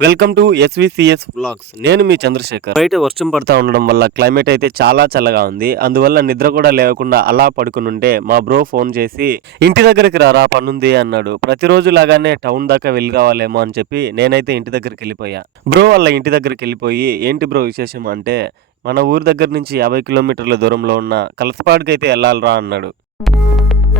Welcome to ఎస్విసిఎస్ vlogs. నేను మీ చంద్రశేఖర్. బయట వర్షం పడతా ఉండడం వల్ల క్లైమేట్ అయితే చాలా చల్లగా ఉంది. అందువల్ల నిద్ర కూడా లేకుండా అలా పడుకుని ఉంటే మా బ్రో ఫోన్ చేసి ఇంటి దగ్గరికి రారా పనుంది అన్నాడు. ప్రతిరోజు లాగానే టౌన్ దాకా వెళ్ళి రావాలేమో అని చెప్పి నేనైతే ఇంటి దగ్గరికి వెళ్ళిపోయా. బ్రో వాళ్ళ ఇంటి దగ్గరికి వెళ్ళిపోయి ఏంటి బ్రో విశేషం అంటే మన ఊరి దగ్గర నుంచి 50 కిలోమీటర్ల దూరంలో ఉన్న కలసపాడుకి అయితే వెళ్ళాలరా అన్నాడు.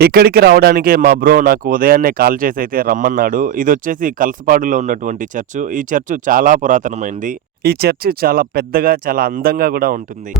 ఇక్కడికి రావడానికి మా బ్రో నాకు ఉదయాన్నే కాల్ చేసి అయితే రమ్మన్నాడు. ఇది వచ్చేసి కలసపాడులో ఉన్నటువంటి చర్చు. ఈ చర్చు చాలా పురాతనమైంది. ఈ చర్చ్ చాలా పెద్దగా చాలా అందంగా కూడా ఉంటుంది.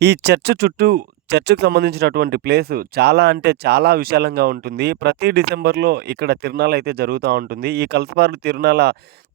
ఈ చర్చ్ చుట్టూ చర్చ్‌కి సంబంధించినటువంటి ప్లేసు చాలా అంటే చాలా విశాలంగా ఉంటుంది. ప్రతి డిసెంబర్‌లో ఇక్కడ తిరునాళైతే జరుగుతా ఉంటుంది. ఈ కలసపాడు తిరునాళ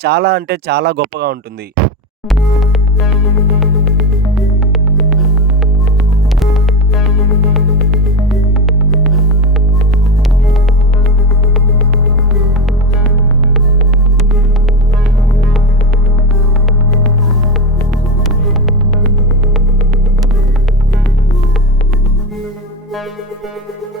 చాలా అంటే చాలా గొప్పగా ఉంటుంది.